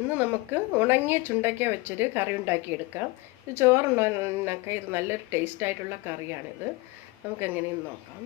ഇന്ന് നമുക്ക് ഉണങ്ങിയ ചുണ്ടയ്ക്ക വെച്ചൊരു കറി ഉണ്ടാക്കിയെടുക്കാം. ഇത് ചോറുണ്ണാനൊക്കെ ഇത് നല്ലൊരു ടേസ്റ്റായിട്ടുള്ള കറിയാണിത്. നമുക്ക് എങ്ങനെയെന്ന് നോക്കാം.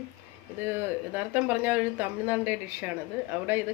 ഇത് യഥാർത്ഥം പറഞ്ഞാൽ ഒരു തമിഴ്നാടിൻ്റെ ഡിഷാണിത്. അവിടെ ഇത്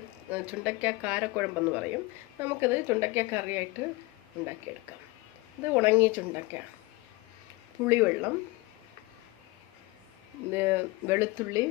ചുണ്ടയ്ക്ക കാരക്കുഴമ്പെന്ന് പറയും. നമുക്കിത് ചുണ്ടയ്ക്ക കറിയായിട്ട് ഉണ്ടാക്കിയെടുക്കാം. ഇത് ഉണങ്ങിയ ചുണ്ടയ്ക്ക, പുളിവെള്ളം, വെളുത്തുള്ളി,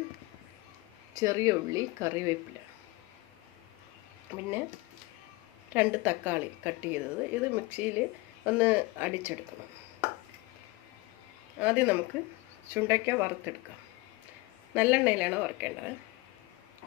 ചെറിയ ഉള്ളി, കറിവേപ്പില, പിന്നെ 2 തക്കാളി കട്ട് ചെയ്തത്. ഇത് മിക്സിയിൽ ഒന്ന് അടിച്ചെടുക്കണം. ആദ്യം നമുക്ക് ചുണ്ടയ്ക്ക വറുത്തെടുക്കാം. നല്ലെണ്ണയിലാണ് വറുക്കേണ്ടത്.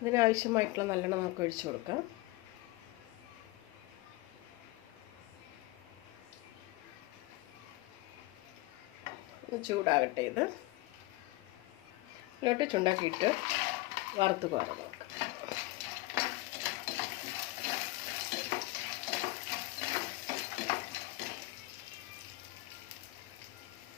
ഇതിനാവശ്യമായിട്ടുള്ള നല്ലെണ്ണ നമുക്ക് ഒഴിച്ചു കൊടുക്കാം. ചൂടാകട്ടെ. ഇതിലോട്ട് ചുണ്ടാക്കിയിട്ട് വറുത്ത് കോരാം.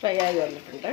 ഫ്രൈ ആയി വന്നിട്ടുണ്ട്.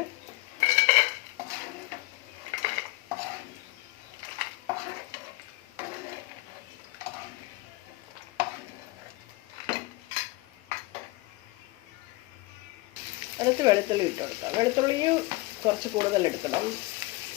അതിനകത്ത് വെളുത്തുള്ളി ഇട്ട് കൊടുക്കാം. വെളുത്തുള്ളിയും കുറച്ച് കൂടുതൽ എടുക്കണം,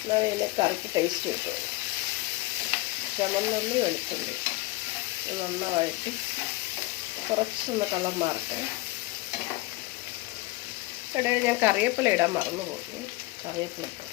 എന്നാൽ ഇതിന് കറിക്ക് ടേസ്റ്റ് കിട്ടും. ചുമന്നുള്ളി, വെളുത്തുള്ളി നന്നായിട്ട് കുറച്ചൊന്ന് കളർ മാറട്ടെ. ഇടയിൽ ഞാൻ കറിവേപ്പില ഇടാൻ മറന്നു പോകുന്നു. കറിവേപ്പില ഇട്ടു.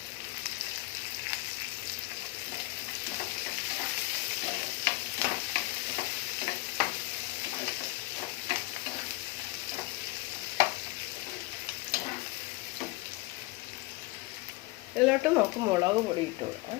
ഇതിലോട്ട് നമുക്ക് മുളക് പൊടി ഇട്ട് കൊടുക്കാം.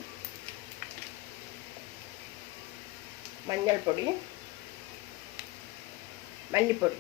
മഞ്ഞൾപ്പൊടി, മല്ലിപ്പൊടി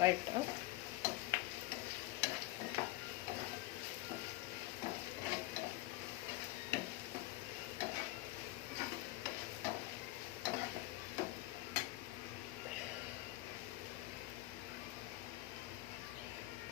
വഴറ്റാം.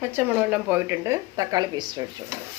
പച്ചമുളകെല്ലാം പോയിട്ടുണ്ട്. തക്കാളി പേസ്റ്റ് ഒഴിച്ചു കൊടുക്കാം.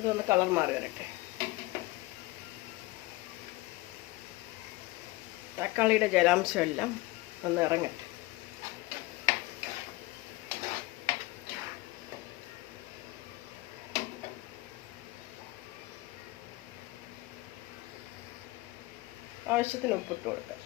ഇതൊന്ന് കളർ മാറി വരട്ടെ. തക്കാളിയുടെ ജലാംശം എല്ലാം ഒന്ന് ഇറങ്ങട്ടെ. ആവശ്യത്തിന് ഉപ്പിട്ട് കൊടുക്കാം.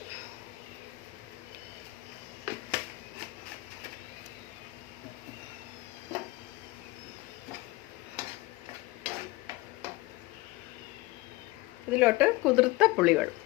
ഇതിലോട്ട് കുതിർത്ത പുളിവെള്ളം,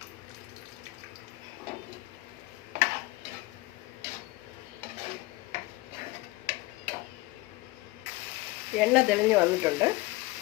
എണ്ണ തെളിഞ്ഞ് വന്നിട്ടുണ്ട്.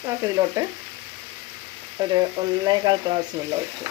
നമുക്കിതിലോട്ട് ഒരു 1.25 ഗ്ലാസ് വെള്ളം ഒഴിച്ചു.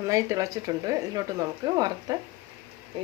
നന്നായി തിളച്ചിട്ടുണ്ട്. ഇതിലോട്ട് നമുക്ക് വറുത്ത ഈ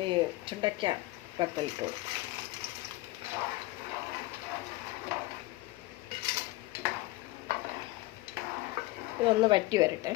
ചുണ്ടയ്ക്ക വറുത്തലിട്ട് കൊടുക്കും. ഇതൊന്ന് വറ്റി വരട്ടെ.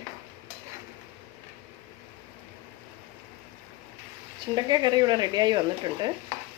ചുണ്ടയ്ക്ക കറി ഇവിടെ റെഡിയായി വന്നിട്ടുണ്ട്.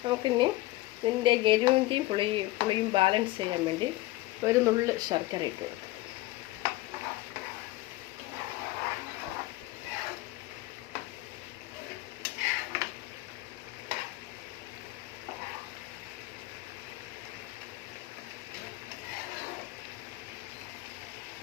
നമുക്കിനി ഇതിൻ്റെ എരിവിൻ്റെയും പുളിയും ബാലൻസ് ചെയ്യാൻ വേണ്ടി ഒരു നുള്ള് ശർക്കര ഇട്ട് കൊടുക്കും.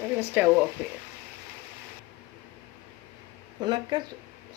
അതിന് സ്റ്റൗ ഓഫ് ചെയ്യാം. ഉണക്ക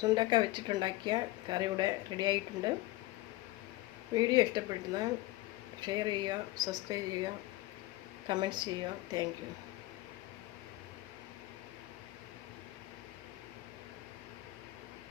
ചുണ്ടക്ക വെച്ചിട്ടുണ്ടാക്കിയ കറി ഇവിടെ റെഡി ആയിട്ടുണ്ട്. വീഡിയോ ഇഷ്ടപ്പെടുന്നാൽ ഷെയർ ചെയ്യുക, സബ്സ്ക്രൈബ് ചെയ്യുക, കമൻറ്റ്സ് ചെയ്യുക. Thank you.